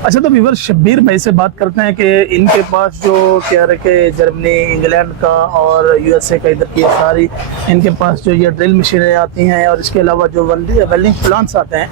अच्छा, तो व्यूअर शब्बीर भाई से बात करते हैं कि इनके पास जो कह रहे कि जर्मनी, इंग्लैंड का और यूएसए का इधर की सारी इनके पास जो ये ड्रिल मशीनें आती हैं और इसके अलावा जो वेल्डिंग प्लांट्स आते हैं,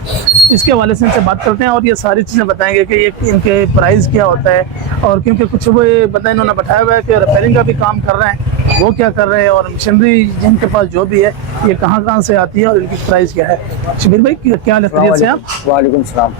इसके हवाले से इनसे बात करते हैं और ये सारी चीज़ें बताएंगे कि ये इनके प्राइस क्या होता है। और क्योंकि कुछ वो बता इन्होंने बताया हुआ है कि रिपेयरिंग का भी काम कर रहे हैं, वो क्या कर रहे हैं और मशीनरी जिनके पास जो भी है ये कहाँ से आती है और इनकी प्राइस क्या है। शब्बीर भाई क्या हाल है आप? वालेकुम सलाम।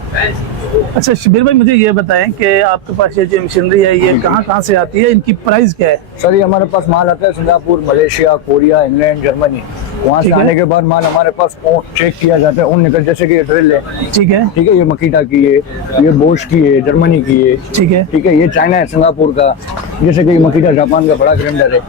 अच्छा शब्बीर भाई, मुझे ये बताएं कि आपके पास ये जो मशीनरी है ये कहाँ से आती है, इनकी प्राइस क्या है? सर ये हमारे पास माल आता है Singapore, Malaysia, Korea, England, Germany. वहाँ से आने के बाद माल हमारे पास चेक किया जाता है, उन निकल जैसे कि ये ड्रिल है, ठीक है, ठीक है, ये मकीटा की है, ये बोश की है, जर्मनी की है, ठीक है, ठीक है, ये चाइना है सिंगापुर का, जैसे कि ये मकीटा जापान का बड़ा ग्राइंडर है,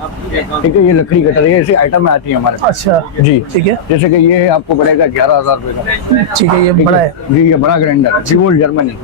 ठीक है, ये लकड़ी कटर है, ऐसी आइटम में आती है हमारे पास। अच्छा जी ठीक है, जैसे कि ये आपको पड़ेगा 11,000 रुपए का, ठीक है, ये बड़ा है जी, ये बड़ा ग्राइंडर जीवोल जर्मनी।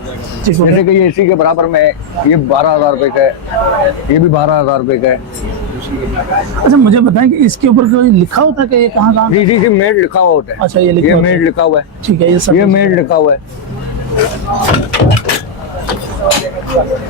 ठीक है, जैसे कि ये इसी के बराबर में है, ये 12,000 रुपए का है, ये भी 12,000 रुपए का है। अच्छा मुझे बताएं कि इसके ऊपर कोई लिखा होता है कि ये कहाँ? जी जी जी, मेड लिखा हुआ होता है। अच्छा ये मेड लिखा हुआ है, ठीक है, ये मेड लिखा हुआ है,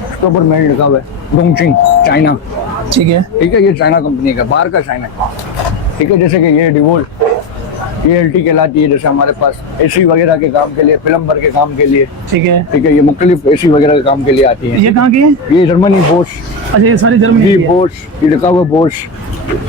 इसके ऊपर मेड लिखा हुआ है, डोंगचिंग चाइना, ठीक है, ठीक है, ये चाइना कंपनी का, बाहर का चाइना, ठीक है। जैसे कि ये डिवोल, ये एलटी कहलाती है, जैसे हमारे पास एसी वगैरह के काम के लिए, प्लम्बर के काम के लिए, ठीक है, ठीक है, ये मुख्तलिफ एसी वगैरह के काम के लिए आती है। ये कहाँ की है? ये जर्मनी बोश। अच्छा ये सारी जर्मनी जी की है? बोश, ये लिखा हुआ बोश,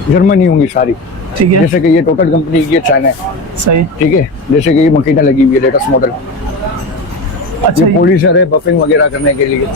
जर्मनी होंगी सारी, ठीक है, जैसे कि ये टोटल कंपनी की, ये चाइना है, सही, ठीक है। जैसे कि ये मकीटा लगी हुई है लेटेस्ट मॉडल, अच्छा ये पॉलिशर है बफिंग वगैरह करने के लिए,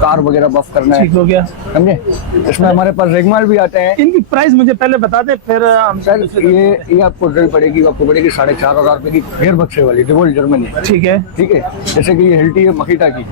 कार वगैरह बफ करना है, ठीक हो गया, समझे। इसमें हमारे पास रेगमाल भी आते हैं। इनकी प्राइस मुझे पहले बता दें फिर हम सर ये आपको ड्रिल पड़ेगी, आपको पड़ेगी 4,500 रुपए की, गेयर बक्से वाली, डिवोल्ट जर्मनी, ठीक है, ठीक है। जैसे कि ये हिल्टी है मकीटा की,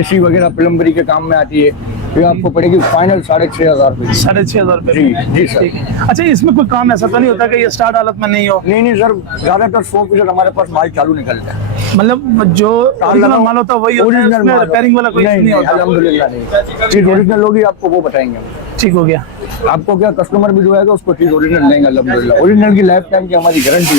एसी वगैरह प्लम्बरी के काम में आती है, ये आपको पड़ेगी फाइनल 6,500 रुपए की। 6,500 रुपए? जी जी सर। ठीक है। अच्छा इसमें कोई काम ऐसा तो नहीं होता कि ये स्टार्ट हालत में नहीं हो? नहीं सर, ज्यादातर 100% हमारे पास माल चालू निकलता है, मतलब जो ओरिजिनल माल होता है वही होता है, उसमें रिपेयरिंग वाला कोई नहीं होता? अल्हम्दुलिल्लाह नहीं, चीज ओरिजिनल होगी आपको वो बताएंगे हम। ठीक हो गया, आपको क्या कस्टमर भी जो आएगा उसको चीज ओरिजिनल लेंगे अल्हम्दुलिल्लाह। ओरिजिनल की लाइफ टाइम की हमारी गारंटी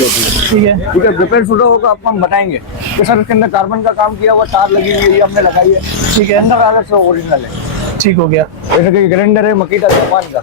होती है, ठीक है, ठीक है। रिपेयर शुरू होगा आपको हम बताएंगे कि सर इसके अंदर कार्बन का काम किया हुआ तार लगी हुई है, ये हमने लगाई है, ठीक है, अंदर आगे से ओरिजिनल है, ठीक हो गया। जैसे कि ग्राइंडर है मकीटा जापान का,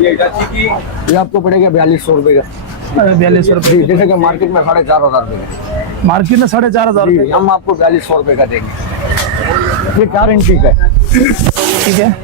ये आपको पड़ेगा 4200 रुपए का, 4200 रुपए, जैसे कि मार्केट में 4,500 रुपए का, मार्केट में 4,500 रुपए, हम आपको 4200 रुपए का देंगे। ये 4 इंची का है, ठीक है,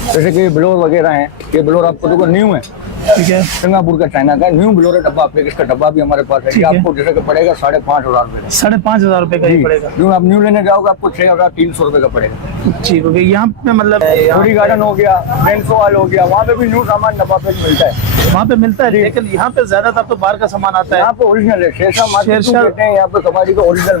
जैसे कि ब्लोर वगैरह है, ये ब्लोर आपको देखो न्यू है, ठीक है, सिंगापुर का चाइना का न्यू ब्लोर है, डब्बा आप इसका डब्बा भी हमारे पास है, ठीक ये है। आपको जैसे कि पड़ेगा 5,500 रुपए का। 5,500 रुपए का ही पड़ेगा? जो आप न्यू लेने जाओगे आपको 6,300 रुपए का पड़ेगा। ठीक हो गया। यहाँ पे मतलब थोड़ी गार्डन हो गया, फ्रेंड्सो हॉल हो गया, वहाँ पे भी न्यू सामान डब्बा पे मिलता है, वहाँ पे मिलता है, लेकिन यहाँ पे ज्यादातर तो बाहर का सामान आता है। यहाँ पे ओरिजिनल है, शेरशाह मार्केट शेरशाह- कहते हैं, यहाँ पे कबाड़ी का ओरिजिनल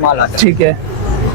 माल आता है, ठीक है,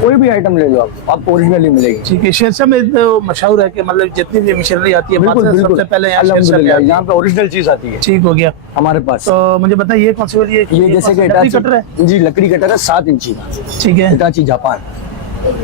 कोई भी आइटम ले लो आपको ओरिजिनल ही मिलेगी। ठीक है। शेरशाह में तो मशहूर है कि मतलब जितनी भी मशीनरी आती है बिल्कुल बिल्कुल, सबसे पहले यहाँ शेरशाह में अल्हम्दुलिल्लाह आती है। यहाँ पे ओरिजिनल चीज आती है ठीक हो गया। हमारे पास। तो मुझे बताइए ये कौन सी वाली है? ये जैसे कि लकड़ी कटर है? जी लकड़ी कटर है 7 इंची का, ठीक है, हिटाची जापान,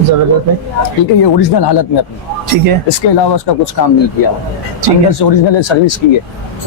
जबरदस्त है, ठीक है, ये ओरिजिनल हालत में अपनी, ठीक है, इसके अलावा उसका कुछ काम नहीं किया हुआ, है। अंदर से ओरिजिनल सर्विस की है,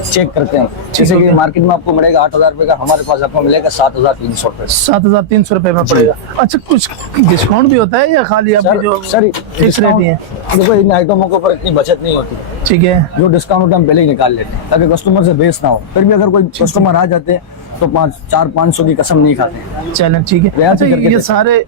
चेक करते हैं। जैसे कि मार्केट में आपको मिलेगा 8,000 रुपए का, हमारे पास आपको मिलेगा 7,300 रुपए। 7,300 रुपए में पड़ेगा। अच्छा कुछ डिस्काउंट भी होता है या खाली आपकी जो सर फिक्स रेट ही है? देखो इन आइटमों के ऊपर इतनी बचत नहीं होती, ठीक है, जो डिस्काउंट होता है हम पहले ही निकाल लेते हैं ताकि कस्टमर से बेस ना हो। फिर भी अगर कोई कस्टमर आ जाते हैं तो 400-500 की कसम नहीं खाते। चलें ठीक है। रियायत अच्छा करके ये देते। सारे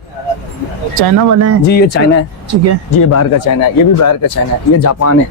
चाइना वाले हैं? जी ये चाइना है, ठीक है, जी ये बाहर का चाइना है, ये भी बाहर का चाइना है, ये जापान है,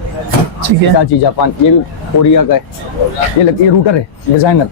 ठीक है, हिटाची जापान, ये भी कोरिया का है, ये रूटर है डिजाइनर,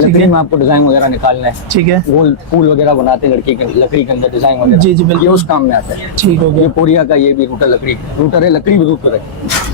लकड़ी में आपको डिजाइन वगैरह निकालना है, ठीक है, गोल फूल वगैरह बनाते हैं लड़की के लकड़ी के अंदर डिजाइन वगैरह, जी जी बिल्कुल, ये उस काम में आता है। ठीक हो ये गया, कोरिया का, ये भी रूटर लकड़ी रूटर है, लकड़ी भी रूटर है।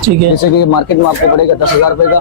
ठीक है, जैसे कि मार्केट में आपको पड़ेगा 10,000 रुपए का,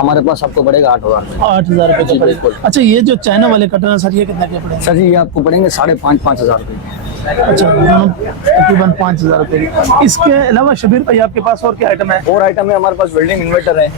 हमारे पास आपको पड़ेगा 8,000 रुपए। 8,000 रुपए का जी, पड़ेगा। बिल्कुल। अच्छा ये जो चाइना वाले कटर है सर ये कितने के पड़ेंगे? सर जी ये आपको पड़ेंगे 5,500 रुपए। अच्छा दोनों तकरीबन 5,000 रुपए की। इसके अलावा शबीर भाई आपके पास और क्या आइटम है? और आइटम है हमारे पास, वेल्डिंग इन्वर्टर है,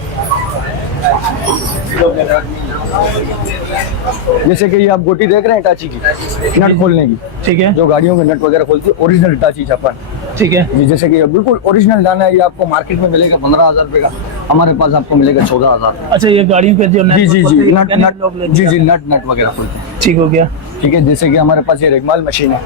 जैसे कि ये आप गोटी देख रहे हैं हिटाची की, नट खोलने की, ठीक है, जो गाड़ियों के नट वगैरह खोलती है, ओरिजिनल हिटाची जापान, ठीक है, जी जैसे कि बिल्कुल ओरिजिनल दाना है, ये आपको मार्केट में मिलेगा 15,000 रुपए का, हमारे पास आपको मिलेगा 14,000। अच्छा ये गाड़ियों के जो जी जी जी नट लोग नट जी जी नट वगैरह खोलते हैं, ठीक हो गया, ठीक है। जैसे कि हमारे पास ये रेगमाल मशीन है,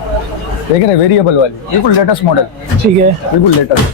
देख रहे वेरिएबल वाली, बिल्कुल लेटेस्ट मॉडल, ठीक है, बिल्कुल लेटेस्ट।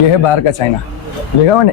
ये है बाहर का चाइना, लिखा हुआ ना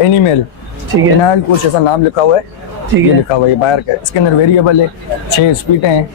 एनिमल, ठीक है, इनायल कुछ ऐसा नाम लिखा हुआ है, ठीक ये है, लिखा हुआ है बाहर का। इसके अंदर वेरिएबल है, 6 स्पीड हैं।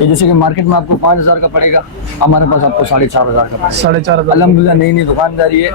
ये जैसे कि मार्केट में आपको 5000 का पड़ेगा, हमारे पास आपको 4500 का पड़ेगा। 4500। अल्हम्दुलिल्लाह नई नई दुकानदारी है,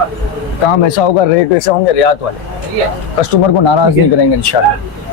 काम ऐसा होगा, रेट ऐसे होंगे रियात वाले, कस्टमर को नाराज नहीं करेंगे इंशाल्लाह।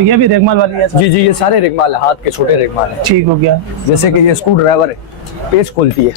ये भी रेगमाल वाली है सर? जी जी, ये सारे रेगमाल है, हाथ के छोटे रेगमाल है। ठीक हो गया। जैसे कि ये स्क्रू ड्राइवर है, पेच खोलती है,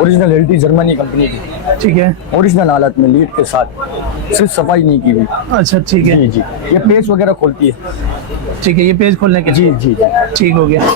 ओरिजिनल एलटी जर्मनी कंपनी की, ठीक है, ओरिजिनल हालत में लीड के साथ, सिर्फ सफाई नहीं की हुई। अच्छा ठीक है, जी जी, ये पेच वगैरह खोलती है। ठीक है, ये पेज खोलने के? जी जी, ठीक हो गया।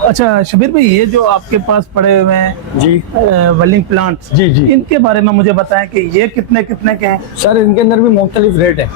अच्छा शबीर भाई, ये जो आपके पास पड़े हुए हैं जी वेल्डिंग प्लांट्स, जी जी, इनके बारे में मुझे बताएं कि ये कितने कितने के हैं? सर इनके अंदर भी मुख्तलिफ रेट है,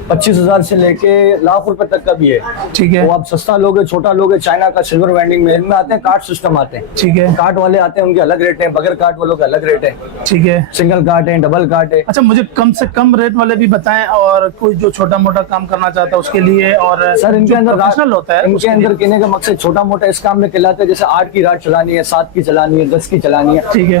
25,000 से लेके लाख रुपए तक का भी है। ठीक है, वो आप सस्ता लोगे, छोटा लोगे, चाइना का सिल्वर वेंडिंग में, इनमें आते हैं कार्ड सिस्टम आते हैं। ठीक है, कार्ड वाले आते हैं, उनके अलग रेट है, बगैर कार्ड वालों के अलग रेट है। ठीक है, सिंगल कार्ड है, डबल कार्ड है। अच्छा मुझे कम से कम रेट वाले भी बताएं, और कोई जो छोटा मोटा काम करना चाहता है उसके लिए, और सर इनके अंदर प्रोफेशनल होता है इनके अंदर कहने का मकसद छोटा मोटा इस काम में कहलाता है, जैसे 8 की राड चलानी है, 7 की चलानी है, 10 की चलानी है, ठीक है,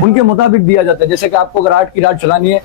उनके मुताबिक दिया जाता है। जैसे कि आपको अगर 8 की राड चलानी है,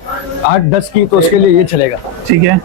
8-10 की, तो उसके लिए ये चलेगा। ठीक है,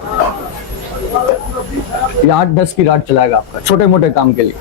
ये 8-10 की राड चलाएगा आपका छोटे मोटे काम के लिए।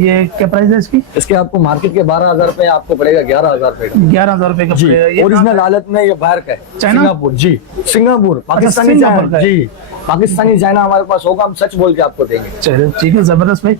ये क्या प्राइस है इसकी? इसके आपको मार्केट के 12,000 रुपए, आपको पड़ेगा 11,000 रुपए का। 11,000 रुपए का जी, पड़ेगा। ये ओरिजिनल हालत में, ये बाहर का है, चाइना? सिंगापुर। जी सिंगापुर, पाकिस्तानी सिंगापुर चाइना। का है। जी पाकिस्तानी चाइना हमारे पास होगा, हम सच बोल के आपको देंगे। चलो ठीक है, जबरदस्त भाई।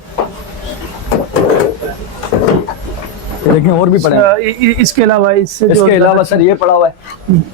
लेकिन और भी पड़े हैं। इसके अलावा इसके अलावा सर ये पड़ा हुआ है,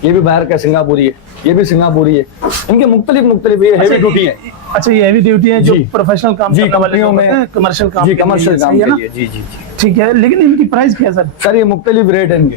ये भी बाहर का सिंगापुरी है, ये भी सिंगापुरी है। इनके मुख्तलिफ ये हैवी ड्यूटी है। अच्छा ये हैवी ड्यूटी है, जो जी। प्रोफेशनल काम जी, करने वाले कंपनियों लोग में, होते हैं, कमर्शियल काम जी के लिए, कमर्शियल काम सही है के ना? लिए। जी जी जी, ठीक है, लेकिन इनकी प्राइस क्या है सर? सर ये मुख्तलिफ रेट है इनके,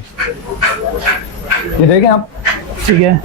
ये देखें आप। ठीक है,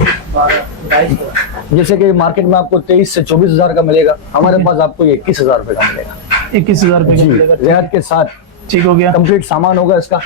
जैसे कि मार्केट में आपको 23 से 24,000 का मिलेगा, हमारे पास आपको 21,000 रुपए का मिलेगा। 21,000 रुपए का जी, मिलेगा। रियायत के साथ। ठीक हो गया। कंप्लीट सामान होगा इसका,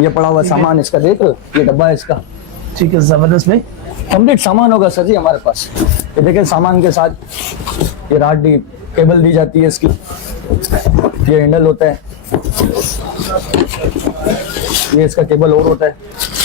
ये पड़ा हुआ सामान इसका, देख लो ये डब्बा है इसका। ठीक है, जबरदस्त भाई। कंप्लीट सामान होगा सर जी हमारे पास। ये देखें सामान के साथ ये राड दी, केबल दी जाती है इसकी, ये हैंडल होता है, ये इसका केबल और होता है,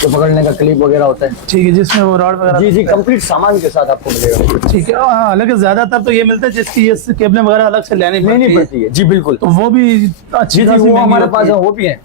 तो पकड़ने का क्लिप वगैरह होता है। ठीक है, जिसमें वो रॉड वगैरह। जी जी, कंप्लीट सामान के साथ आपको मिलेगा। ठीक है, हालांकि ज्यादातर तो ये मिलता है जिसकी ये केबलें वगैरह अलग से लेनी पड़ती है। जी बिल्कुल, तो वो भी अच्छी जी जी, खासी वो महंगी हमारे होती पास है। है, वो भी है।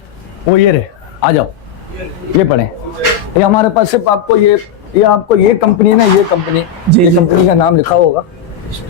वो ये रहे, आ जाओ, ये पढ़े। ये हमारे पास सिर्फ आपको ये आपको ये कंपनी ना, ये कंपनी, जी, ये जी। कंपनी का नाम लिखा होगा,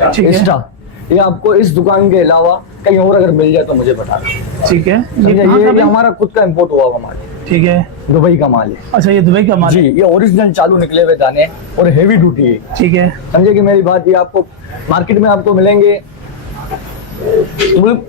ठीक है, इंस्टा। ये आपको इस दुकान के अलावा कहीं और अगर मिल जाए तो मुझे बता दो। ठीक है। ये कहाँ का भाई? हमारा खुद का इंपोर्ट हुआ माल, ठीक है। दुबई का माल है। अच्छा ये दुबई का माल जी, है। ये ओरिजिनल चालू निकले हुए दाने और हेवी ड्यूटी है। ठीक है, समझे कि मेरी बात, ये आपको मार्केट में आपको मिलेंगे,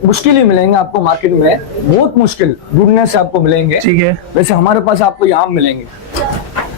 मुश्किल ही मिलेंगे आपको मार्केट में, बहुत मुश्किल ढूंढने से आपको मिलेंगे। ठीक है। वैसे हमारे पास आपको यहाँ मिलेंगे।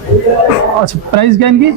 अच्छा प्राइस क्या इनकी?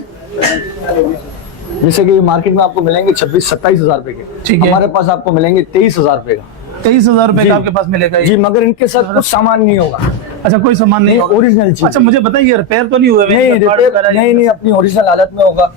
जैसे कि मार्केट में आपको मिलेंगे 26-27 हजार रुपए के, ठीक है। हमारे पास आपको मिलेंगे 23,000 रुपए का। 23,000 रुपए जी। का आपके पास मिलेगा ये? जी, मगर इनके साथ कुछ सामान नहीं होगा। अच्छा कोई सामान नहीं होगा? ओरिजिनल चीज। अच्छा मुझे बताइए, ये रिपेयर तो नहीं हुए? नहीं रिपेयर नहीं, अपनी ओरिजिनल हालत में होगा।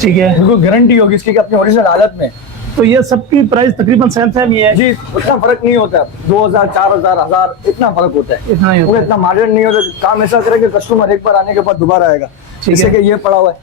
ठीक है, बिल्कुल गारंटी होगी इसकी कि अपनी ओरिजिनल हालत में। तो ये सबकी प्राइस तकरीबन सेम ही है? जी, उतना फर्क नहीं होता, 2,000, 4,000, 1,000 इतना फर्क होता है। इतना ही होता है। इतना मार्जिन नहीं होता। काम ऐसा करे कि कस्टमर एक बार आने के बाद दोबारा आएगा। जैसे कि ये पड़ा हुआ है,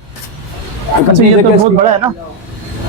अच्छा ये तो बहुत बड़ा है ना?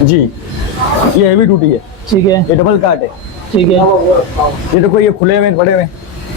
जी, ये हेवी ड्यूटी है। ठीक है, ये डबल काट है। ठीक है। ये देखो, ये खुले हुए पड़े हुए,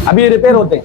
अभी ये रिपेयर होते हैं।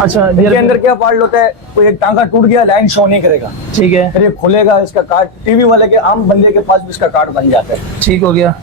अच्छा इसके अंदर क्या पार्ट होता है, कोई एक टांका टूट गया, लाइन शो नहीं करेगा, ठीक है, फिर ये खुलेगा, इसका कार्ड टीवी वाले के, आम बंदे के पास भी इसका कार्ड बन जाता है। ठीक हो गया।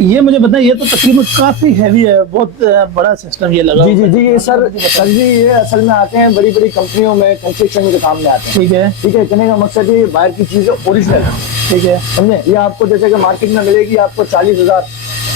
ये मुझे बताइए, ये तो तकरीबन काफी हैवी है, बहुत बड़ा सिस्टम ये लगा। जी जी जी, ये सर जी, ये असल में आते हैं बड़ी बड़ी कंपनियों में, कंस्ट्रक्शन के काम में आते हैं। ठीक है, ठीक है, कहने का मकसद ये बाहर की चीज ओरिजिनल है। ठीक है, समझे, ये आपको जैसे कि मार्केट में मिलेगी आपको 40,000,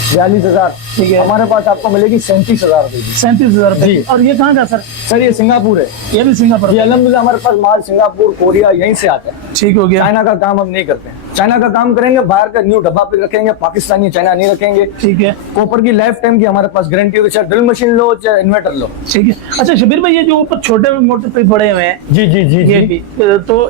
42,000, ठीक है। हमारे पास आपको मिलेगी 37,000 रुपए की। 37,000 रुपए। जी। और ये कहाँ का सर? सर ये सिंगापुर है। ये भी सिंगापुर? ये अल्हम्दुलिल्लाह हमारे पास माल सिंगापुर, कोरिया यहीं से आता है। ठीक हो गया। चाइना का काम हम नहीं करते हैं। चाइना का काम करेंगे, बाहर का न्यू डब्बा पे रखेंगे, पाकिस्तानी चाइना नहीं रखेंगे। ठीक है, कॉपर की लाइफ टाइम की हमारे पास गारंटी होगी, चाहे ड्रिल मशीन लो चाहे इन्वर्टर लो। ठीक है। अच्छा शबीर भाई, ये जो ऊपर छोटे मोटे पे पड़े हुए हैं, जी जी जी ये जी, भी, तो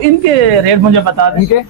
इनके रेट मुझे बता दें। इनके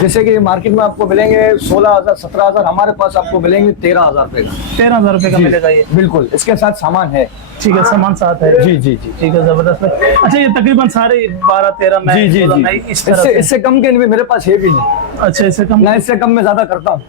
जैसे कि मार्केट में आपको मिलेंगे 16,000 17,000, हमारे पास आपको मिलेंगे 13,000 रुपए का। 13,000 रुपए का जी, मिलेगा ये? बिल्कुल, इसके साथ सामान है। ठीक है, सामान साथ है। जी जी जी। ठीक है, जबरदस्त भाई। अच्छा, ये तकरीबन सारे 12-13 में, जी जी 16 जी, में इस तरह से? इससे कम के भी मेरे पास है भी नहीं। अच्छा, इससे कम? मैं इससे कम में ज्यादा करता हूँ,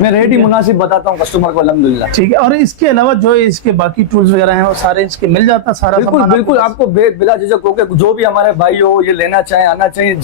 मैं रेट ही मुनासिब बताता हूँ कस्टमर को, अल्हम्दुलिल्लाह। ठीक है, और इसके अलावा जो इसके बाकी टूल्स वगैरह हैं वो सारे इसके मिल जाता सारा? बिल्कुल सामान बिल्कुल, आपको बिला झिझक होकर जो भी हमारे भाई हो ये लेना चाहे आना चाहिए।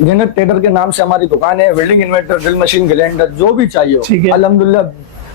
जन्नत ट्रेडर के नाम से हमारी दुकान है। Welding inverter, drill machine, grinder जो भी चाहिए ठीक है। हो, अल्हम्दुलिल्लाह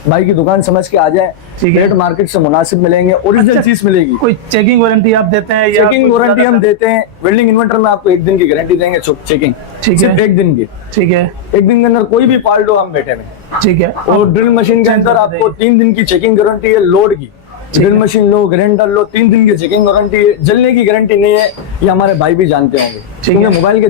भाई की दुकान समझ के आ जाए। ठीक है। रेट मार्केट से मुनासिब मिलेंगे, ओरिजिनल अच्छा, चीज मिलेगी। कोई चेकिंग वारंटी आप देते हैं? या चेकिंग कुछ वारंटी हम ज्यादा? देते हैं। वेल्डिंग इन्वर्टर में आपको 1 दिन की गारंटी देंगे, चेकिंग ठीक सिर्फ है। 1 दिन की। ठीक है, 1 दिन के अंदर कोई भी फॉल्ट हो हम बैठे में। ठीक है। और ड्रिल मशीन के अंदर आपको 3 दिन की चेकिंग गारंटी है लोड की। ड्रिल मशीन लो, ग्राइंडर लो, 3 दिन की चेकिंग गारंटी है। जलने की गारंटी नहीं है, ये हमारे भाई भी जानते होंगे। क्योंकि मोबाइल के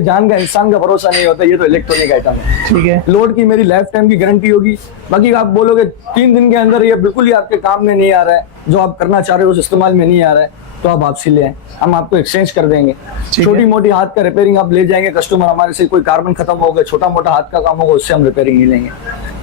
जान का इंसान का भरोसा नहीं होता, ये तो इलेक्ट्रॉनिक आइटम है। ठीक है। लोड की मेरी लाइफ टाइम की गारंटी होगी। बाकी आप बोलोगे 3 दिन के अंदर ये बिल्कुल ही आपके काम में नहीं आ रहा है, जो आप करना चाह रहे हो उस इस्तेमाल में नहीं आ रहा है, तो आप वापसी ले आए, हम आपको एक्सचेंज कर देंगे। छोटी मोटी हाथ का रिपेयरिंग आप ले जाएंगे कस्टमर हमारे से। कोई कार्बन खत्म हो गया, छोटा मोटा हाथ का काम होगा, उससे हम रिपेयरिंग नहीं लेंगे।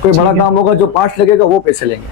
कोई बड़ा काम होगा, जो पार्ट्स लगेगा वो पैसे लेंगे।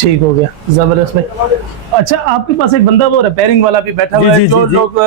ठीक हो गया, जबरदस्त भाई। अच्छा, आपके पास एक बंदा वो रिपेयरिंग वाला भी बैठा हुआ है, जी, जो जी, लोग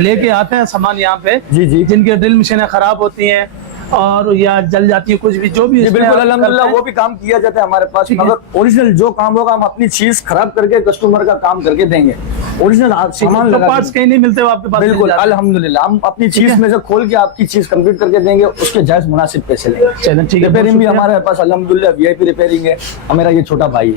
लेके आते हैं सामान यहाँ पे, जी जी, जिनके ड्रिल मशीनें खराब होती हैं और या जल जाती है, कुछ भी जो भी इसमें बिल्कुल अल्हम्दुलिल्लाह करते हैं। वो भी काम किया जाता है हमारे पास। ठीक है। मगर ओरिजिनल जो काम होगा हम अपनी चीज खराब करके कस्टमर का काम करके देंगे। ओरिजिनल सामान तो लगा पार्ट्स कहीं नहीं मिलते, वो आपके पास बिल्कुल मिल जाते हैं। अल्हम्दुलिल्लाह हम अपनी चीज में से खोल के आपकी चीज कंप्लीट करके देंगे, उसके जायज मुनासिब पैसे लेंगे। चलें, ठीक है। रिपेयरिंग भी बहुत हमारे पास अल्हम्दुलिल्लाह VIP रिपेयरिंग है। मेरा ये छोटा भाई है।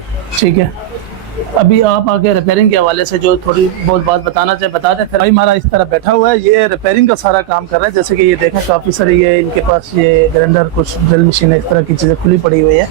ठीक है, अभी आप आगे रिपेयरिंग के हवाले से जो थोड़ी बहुत बात बताना चाहे बता दें। फिर भाई हमारा इस तरह बैठा हुआ है, ये रिपेयरिंग का सारा काम कर रहा है। जैसे कि ये देखें, काफ़ी सारी ये इनके पास ये ग्राइंडर, कुछ ड्रिल मशीन, इस तरह की चीज़ें खुली पड़ी हुई है।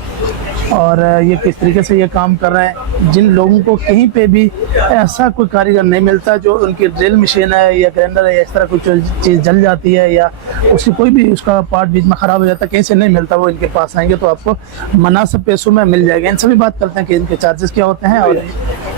और ये किस तरीके से ये काम कर रहे हैं। जिन लोगों को कहीं पे भी ऐसा कोई कारीगर नहीं मिलता जो उनकी ड्रिल मशीन है या ग्राइंडर है या इस तरह कोई चीज़ जल जाती है या उसकी कोई भी उसका पार्ट बीच में ख़राब हो जाता है, कहीं से नहीं मिलता, वो इनके पास आएंगे तो आपको मुनासिब पैसों में मिल जाएगा। इनसे भी बात करते हैं कि इनके चार्जेस क्या होते हैं और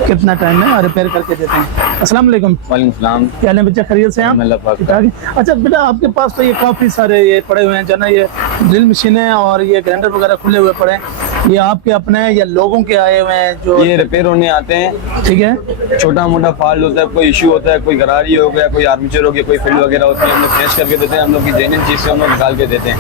कितना टाइम में रिपेयर करके देते हैं। अस्सलाम वालेकुम। वालेकुम सलाम। क्या हाल है बच्चा, खैरियत से हैं आप? अल्लाह पाक। ठीक ठाक है। अच्छा बेटा, आपके पास तो ये काफ़ी सारे ये पड़े हुए हैं जो ना, ये ड्रिल मशीनें और ये ग्राइंडर वगैरह खुले हुए पड़े हैं। ये आपके अपने हैं या लोगों के आए हुए हैं जो? ये रिपेयर होने आते हैं। ठीक है। छोटा मोटा फॉल्ट होता है, कोई इशू होता है, कोई गरारी हो गया, कोई आर्मेचर हो गया, कोई फिल्ड वगैरह होती है, हम लोग चेंज करके देते हैं। हम लोग की जेन्युइन चीज से हम लोग निकाल के देते हैं।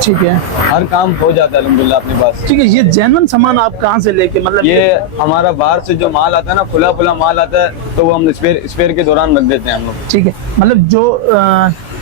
ठीक है, हर काम हो जाता है अल्हम्दुलिल्लाह अपने पास। ठीक है। ये जेन्युइन सामान आप कहाँ से लेके, मतलब ये हमारा बाहर से जो माल आता है ना, खुला खुला माल आता है, तो वो हम स्पेयर के दौरान रख देते हैं हम लोग। ठीक है, मतलब जो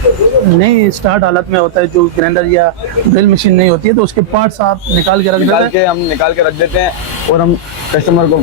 नई स्टार्ट हालत में होता है, जो ग्राइंडर या ड्रिल मशीन नहीं होती है, तो उसके पार्ट्स आप निकाल के रख देते हैं? हम निकाल के रख देते हैं और हम कस्टमर को,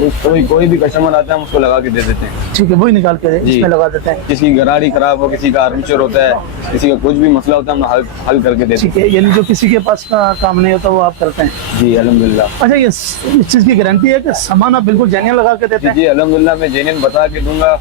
कोई भी कस्टमर आता है हम उसको लगा के दे देते हैं। ठीक है, वही निकाल के जी। इसमें लगा देते हैं। किसी की गरारी खराब हो, किसी का आर्मेचर होता है, किसी का कुछ भी मसला होता है, हम हल करके देते हैं। ठीक है, यानी जो किसी के पास का काम नहीं होता वो आप करते हैं? जी अल्हम्दुलिल्लाह। अच्छा, ये इस चीज़ की गारंटी है कि सामान आप बिल्कुल जेन्युइन लगा के देते हैं? जी अल्हम्दुलिल्लाह, मैं जेन्युइन बता के दूंगा।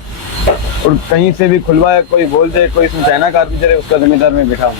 और कहीं से भी खुलवाए, कोई बोल दे कोई इसमें चाइना का आर्मेचर है, उसका जिम्मेदार मैं बैठा हूँ।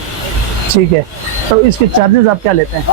ठीक है, तो इसके चार्जेस आप क्या लेते हैं?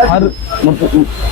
हर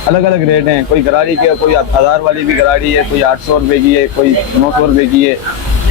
अलग अलग रेट हैं। कोई गरारी के, कोई 1000 वाली भी गरारी है, कोई 800 रुपए की है, कोई 900 रुपए की है,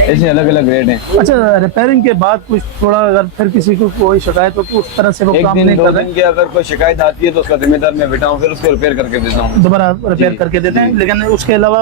ऐसे अलग अलग रेट हैं। अच्छा, रिपेयरिंग के बाद कुछ थोड़ा अगर फिर किसी को कोई शिकायत हो तो उस तरह से वो एक काम दिन नहीं 2 कर रहे, दिन की अगर कोई शिकायत आती है तो उसका जिम्मेदार मैं बैठा हूँ, फिर उसको रिपेयर करके देता हूँ। दोबारा रिपेयर जी, करके देते हैं, जी। लेकिन उसके अलावा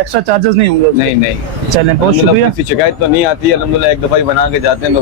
एक्स्ट्रा चार्जेस नहीं होंगे उसके? नहीं नहीं, चलें, बहुत शुक्रिया। किसी शिकायत तो नहीं आती है अल्हम्दुलिल्लाह। एक दफा ही बना के जाते हैं तो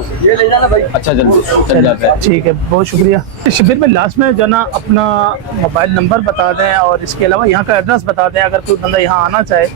अच्छा चल जाता है। ठीक है, बहुत शुक्रिया। शबीर में लास्ट में जो ना अपना मोबाइल नंबर बता दें और इसके अलावा यहाँ का एड्रेस बता दें, अगर कोई बंदा यहाँ आना चाहे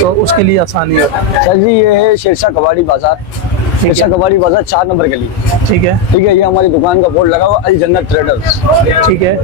तो उसके लिए आसानी हो। सर जी ये है शेरशाह कबाड़ी बाजार, शेरशाह कबाड़ी बाजार 4 नंबर गली। ठीक है। ठीक है, ये हमारी दुकान का बोर्ड लगा हुआ अल जन्नत ट्रेडर्स। ठीक है,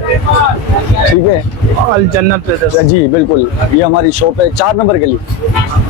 ठीक है, अल जन्नत ट्रेडर्स। जी बिल्कुल, ये हमारी शॉप है 4 नंबर गली।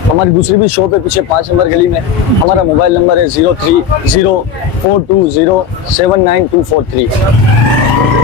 हमारी दूसरी भी शॉप है पीछे 5 नंबर गली में। हमारा मोबाइल नंबर है 030420792243।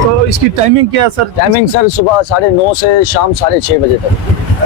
तो इसकी टाइमिंग क्या है सर? टाइमिंग सर सुबह 9:30 से शाम 6:30 बजे तक।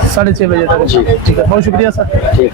6:30 बजे तक। जी। ठीक है, बहुत शुक्रिया सर। ठीक।